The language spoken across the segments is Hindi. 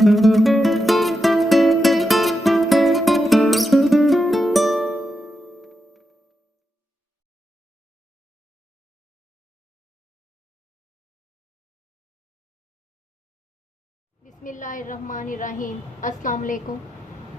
बिस्मिल्लाहिर्रहमानिर्रहीम। अस्सलाम वालेकुम।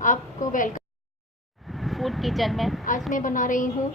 आपको वेलकम फूड किचन में। आज मैं बना रही हूँ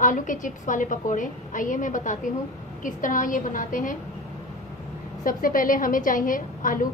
आलू के चिप्स वाले पकोड़े। आइए मैं बताती हूँ किस तरह ये बनाते हैं। सबसे पहले हमें चाहिए आलू,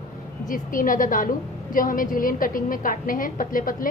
3 अदद आलू जो हमें जूलियन कटिंग में काटने हैं पतले पतले।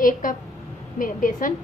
1 कप में बेसन,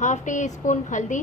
हाफ टी स्पून हल्दी,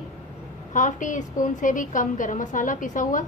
हाफ टी स्पून से भी कम गरम मसाला पिसा हुआ,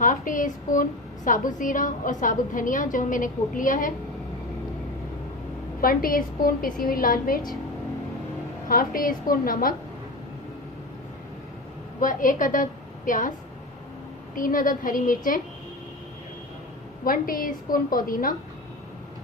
हाफ टी स्पून साबुत ज़ीरा और साबुत धनिया जो मैंने कूट लिया है, 1 टीस्पून पिसी हुई लाल मिर्च, हाफ टी स्पून नमक व 1 अदद प्याज, 3 अदद हरी मिर्चें, 1 टीस्पून पुदीना,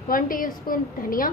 1 टीस्पून धनिया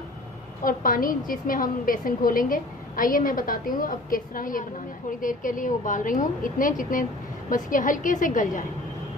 और पानी जिसमें हम बेसन घोलेंगे। आइए मैं बताती हूँ अब किस तरह ये बनाना है। थोड़ी देर के लिए उबाल रही हूँ, इतने जितने बस ये हल्के से गल जाए।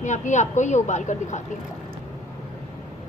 मैं आपको ये उबाल कर दिखाती हूँ।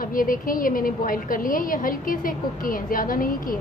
अब ये देखें, ये मैंने बॉईल कर लिए, ये हल्के से कुक किए हैं, ज़्यादा नहीं किए।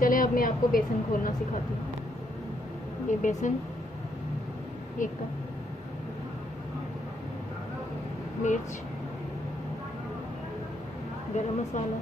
चले अब मैं आपको बेसन घोलना सिखाती हूँ। ये बेसन 1 कप, मिर्च, गरम मसाला।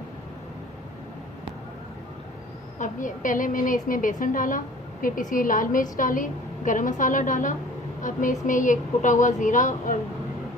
अब ये पहले मैंने इसमें बेसन डाला, फिर पिसी हुई लाल मिर्च डाली, गरम मसाला डाला। अब मैं इसमें ये कुटा हुआ ज़ीरा और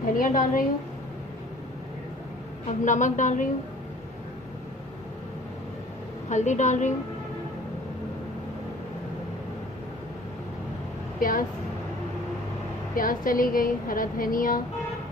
धनिया डाल रही हूँ। अब नमक डाल रही हूँ, हल्दी डाल रही हूँ, प्याज चली गई, हरा धनिया,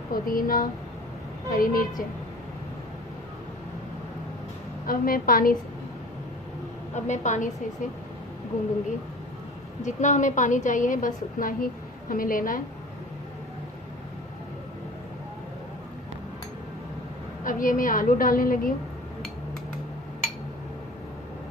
पुदीना, हरी मिर्च। अब मैं पानी से इसे गूंदूंगी। जितना हमें पानी चाहिए बस उतना ही हमें लेना है। अब ये मैं आलू डालने लगी हूँ।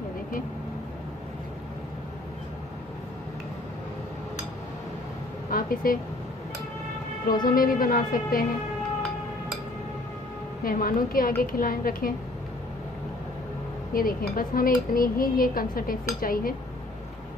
ये देखें, आप इसे रोज़ों में भी बना सकते हैं, मेहमानों के आगे खिलाएं रखें। ये देखें, बस हमें इतनी ही ये कंसिस्टेंसी चाहिए,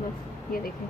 बस ये देखें।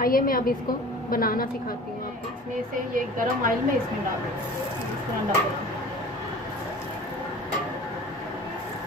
आइए मैं अब इसको बनाना सिखाती हूँ आपको। इसमें से ये गरम ऑयल में इसमें डाल दें, इस तरह डाल दें।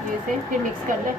ये से फिर मिक्स कर लें।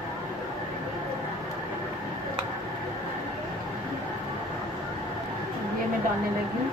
ये मैं डालने लगी हूँ।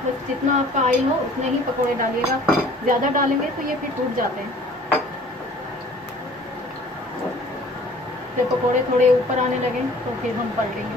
बस जितना आपका ऑयल हो उतने ही पकोड़े डालिएगा, ज़्यादा डालेंगे तो ये फिर टूट जाते हैं। फिर पकोड़े थोड़े ऊपर आने लगे तो फिर हम पलटेंगे।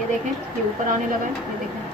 ये देखें, ये ऊपर आने लगा है, ये देखें।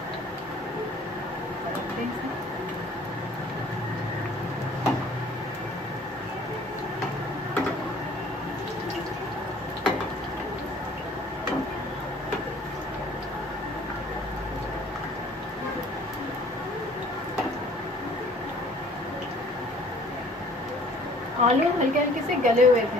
आलू हल्के हल्के से गले हुए थे,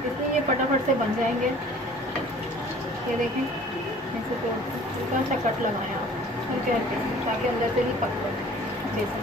इसलिए ये फटाफट से बन जाएंगे। ये देखें, ऐसे तो हल्का सा कट लगाएं आप हल्के हल्के से, ताकि अंदर से ही पक जाए बेसन।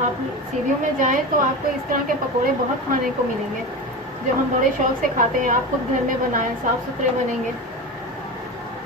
आप सीढ़ियों में जाएं तो आपको इस तरह के पकोड़े बहुत खाने को मिलेंगे, जो हम बड़े शौक से खाते हैं। आप खुद घर में बनाएं, साफ़ सुथरे बनेंगे,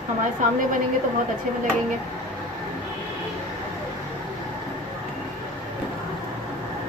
हमारे सामने बनेंगे तो बहुत अच्छे में लगेंगे।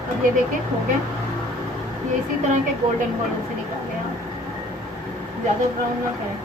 अब ये देखें, हो गया। ये इसी तरह के गोल्डन गोल्डन से निकाल लें आप, ज़्यादा ब्राउन ना करें।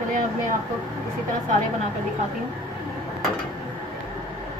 चलिए अब मैं आपको इसी तरह सारे बनाकर दिखाती हूँ।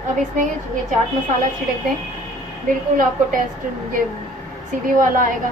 अब इसमें ये चाट मसाला छिड़क दें, बिल्कुल आपको टेस्ट ये सीवी वाला आएगा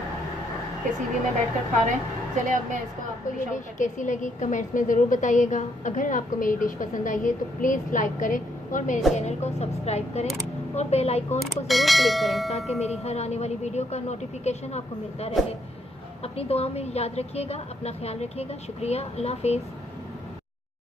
कि सीवी में बैठकर खा रहे हैं। चले अब मैं इसको आपको ये डिश कैसी लगी कमेंट्स में ज़रूर बताइएगा। अगर आपको मेरी डिश पसंद आई है तो प्लीज़ लाइक करें और मेरे चैनल को सब्सक्राइब करें और बेल आइकॉन को ज़रूर क्लिक करें ताकि मेरी हर आने वाली वीडियो का नोटिफिकेशन आपको मिलता रहे। अपनी दुआओं में याद रखिएगा, अपना ख्याल रखिएगा। शुक्रिया, अल्लाह हाफिज़।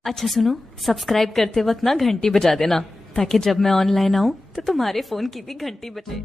अच्छा सुनो, सब्सक्राइब करते वक्त ना घंटी बजा देना ताकि जब मैं ऑनलाइन आऊं तो तुम्हारे फोन की भी घंटी बजे।